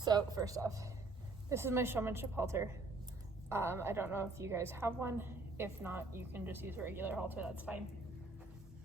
So first off, this is my showmanship halter. I don't know if you guys have one. If not, you can just use a regular halter, that's fine.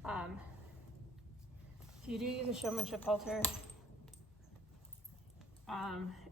If you do use a showmanship halter,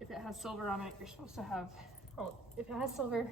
if it has silver on it, you're supposed to have, well, if it has silver,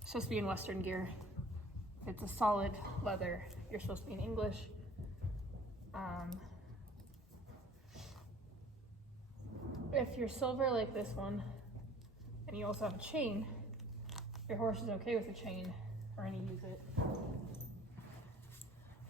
it's supposed to be in Western gear. If it's a solid leather, you're supposed to be in English. If you're silver like this one, and you also have a chain, your horse is okay with a chain, we're gonna use it.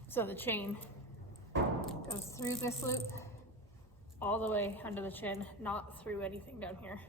So the chain goes through this loop, all the way under the chin, not through anything down here.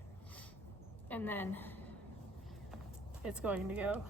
And then it's going to go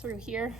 through here,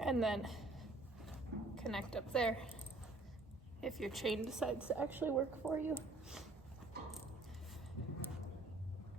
and then connect up there if your chain decides to actually work for you.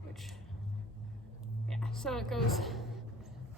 Which, yeah, so it goes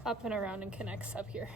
up and around and connects up here.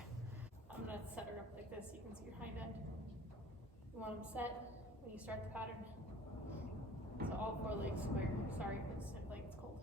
I'm gonna set her up like this so you can see your hind end. You want them set when you start the pattern. So all four legs square. Sorry for the sniffling, it's cold.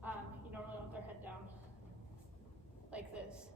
You normally want their head down like this.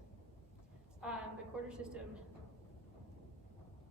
The quarter system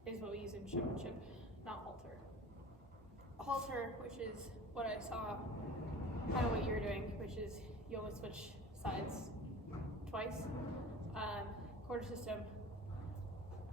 is what we use in showmanship, not halter. A halter, which is what I saw, kind of what you're doing, which is you only switch sides twice. Quarter system,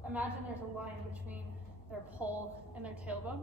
imagine there's a line between their poll and their tailbone,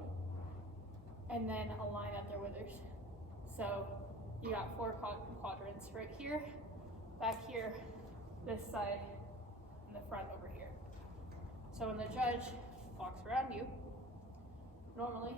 and then a line at their withers. So you got four quadrants right here, back here, this side, and the front over here. So when the judge walks around you, normally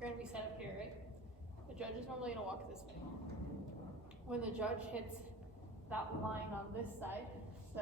you're gonna be set up here, right? The judge is normally gonna walk this way. When the judge hits that line on this side, so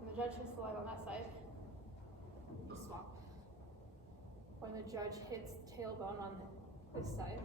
when the judge hits the line on that side, you swap. When the judge hits the tailbone on this side,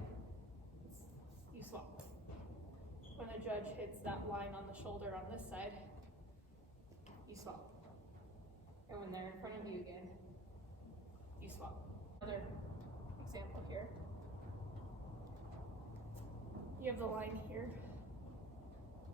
you swap. When the judge hits that line on the shoulder on this side, you swap. And when they're in front of you again, you swap. Another example here. You have the line here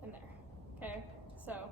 and there, okay? So,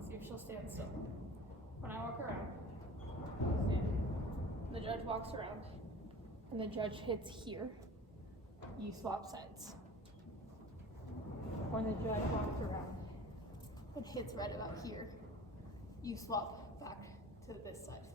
see if she'll stand still. When I walk around, stand. The judge walks around, and the judge hits here, you swap sides. When the judge walks around and hits right about here, you swap back to this side.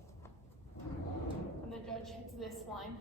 When the judge hits this line,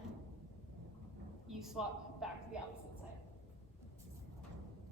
you swap back to the opposite side.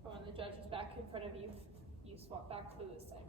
But when the judge is back in front of you, you swap back to this side.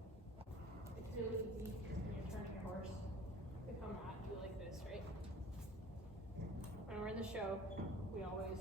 It's really easy when you're turning your horse to come at you like this, right? When we're in the show, we always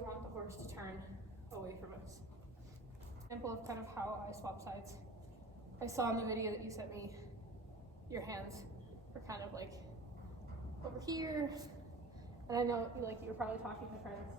want the horse to turn away from us. Example of kind of how I swap sides. I saw in the video that you sent me, your hands were kind of like over here. And I know like you were probably talking to friends.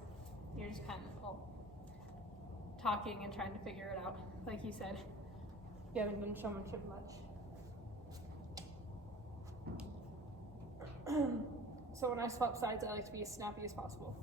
You're just kind of all talking and trying to figure it out. Like you said, you haven't done showmanship much. So when I swap sides, I like to be as snappy as possible.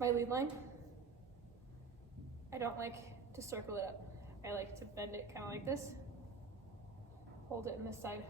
My lead line, I don't like to circle it up. I like to bend it kind of like this, hold it in this side,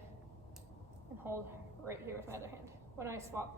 and hold right here with my other hand. When I swap,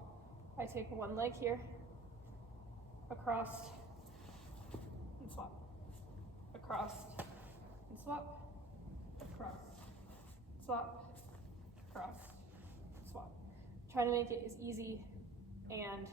I take one leg here, across, and swap, across, and swap, across, swap, across, swap. Try to make it as easy and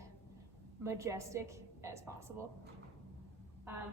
majestic as possible.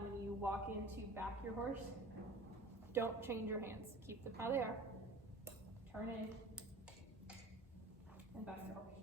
When you walk in to back your horse, don't change your hands. Keep them how they are. Turn in and back your horse.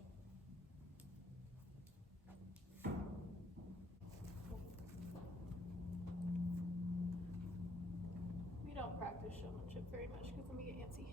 We don't practice showmanship very much because then we get antsy.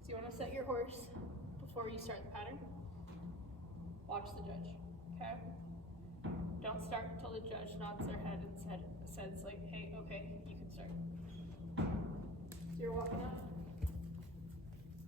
So you want to set your horse before you start the pattern. Watch the judge, okay? Don't stop. start until the judge nods their head and says like, hey, okay, you can start. So you're walking up.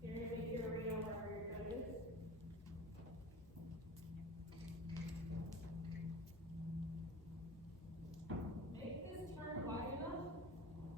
You're going to make your arena wherever your judge is. Make this turn wide enough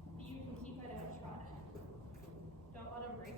that you can keep it at a trot. Don't let them break.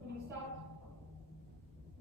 When you stop,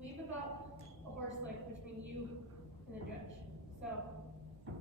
leave about a horse length between you and the judge. So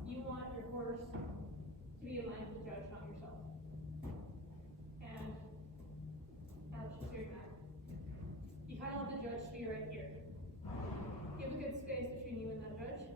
you want your horse to be in line with the judge, not yourself. And as she's doing that, you kind of want the judge to be right here. Give a good space between you and that judge.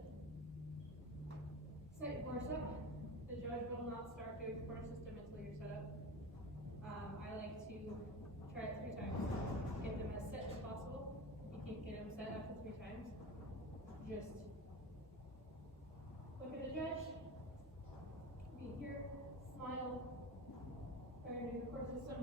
Set your horse up. The judge will not start doing the corner system until you're set up. I like to try it 3 times. Get them as set as possible. If you can't get them set after 3 times, just look at the judge, be here, smile, try to do the core system.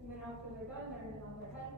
And then after they're done, they're going to nod their head.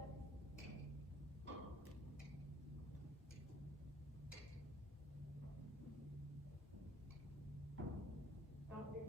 Don't do that.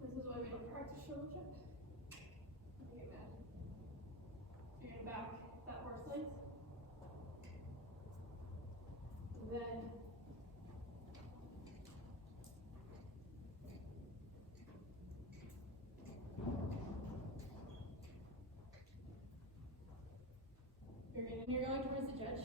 This is why we don't practice showmanship. You get mad. So you're going to back that horse length. And then you're going towards the judge.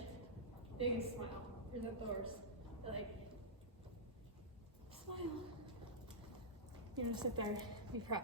Big smile. Present the horse. You're like, smile. You're gonna sit there, be proud.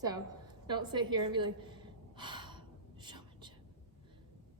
So don't sit here and be like, showmanship.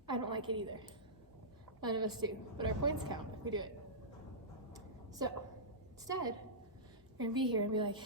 I don't like it either. None of us do, but our points count if we do it. So instead, you're gonna be here and be like,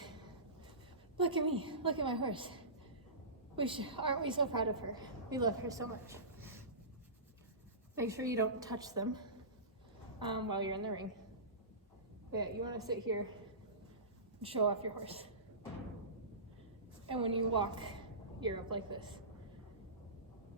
look at me, look at my horse. Aren't we so proud of her? We love her so much. Make sure you don't touch them while you're in the ring. But yeah, you want to sit here and show off your horse. And when you walk, you're up like this.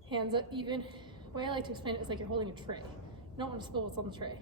Hands up even. The way I like to explain it is like you're holding a tray. You don't want to spill what's on the tray.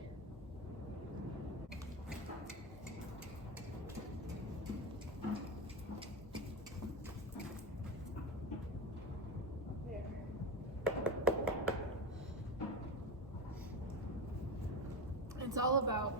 It's all about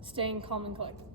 staying calm and collected,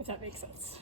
if that makes sense.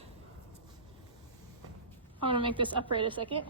I want to make this upright a second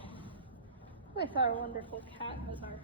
with our wonderful cat as our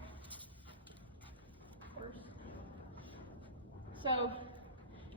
horse. So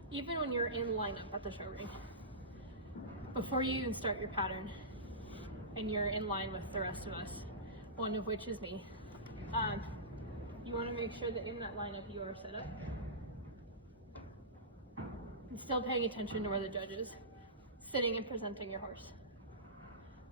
even when you're in lineup at the show ring, before you even start your pattern and you're in line with the rest of us, one of which is me, you want to make sure that in that lineup you are set up. And still paying attention to where the judge is, sitting and presenting your horse.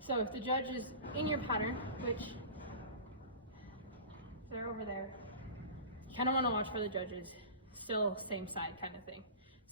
So if the judge is in your pattern, which they're over there, you kind of want to watch where the judge is, still same side kind of thing.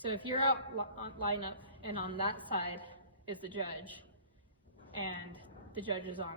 So if you're out lineup and on that side is the judge, and the judge is on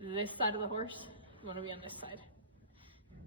this side of the horse, you want to be on this side.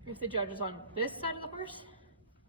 If the judge is on this side of the horse,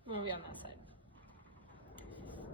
you want to be on that side.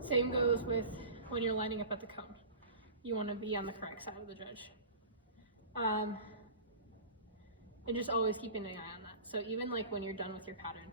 Same goes with when you're lining up at the cone. You want to be on the correct side of the judge. And just always keeping an eye on that. So even like when you're done with your pattern,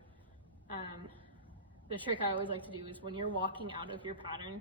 the trick I always like to do is when you're walking out of your pattern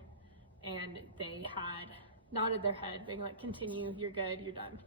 and they had nodded their head, being like, continue, you're good, you're done.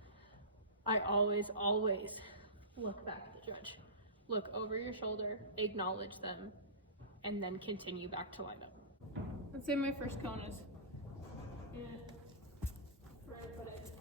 I always look back at the judge. Look over your shoulder, acknowledge them, and then continue back to lineup. Let's say my first cone is where I put it,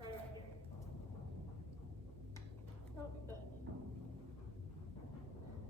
right here. Oh, good.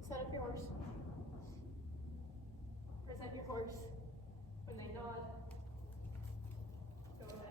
Set up your horse. Present your horse. When they nod, go ahead.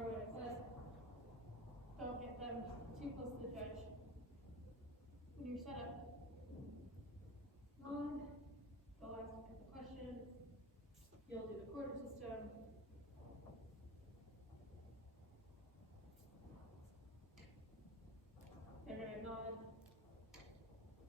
remember what I said. Don't get them too close to the judge. When you're set up, nod, they'll ask a couple questions, you'll do the quarter system. They're gonna nod,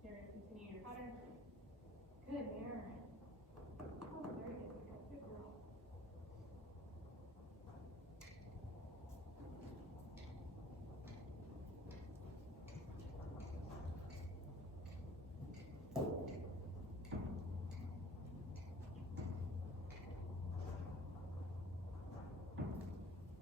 you're gonna continue your pattern. Good, mirror. Oh, very good, good girl.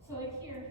So like here,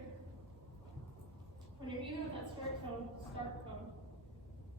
when you're even with that start tone,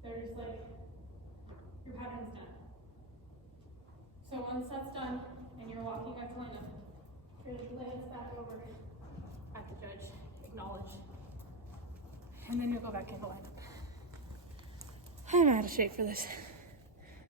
there's like, your pattern's done. So once that's done, and you're walking back to lineup, you're gonna glance back over at the judge, acknowledge, and then you'll go back into lineup. I'm out of shape for this.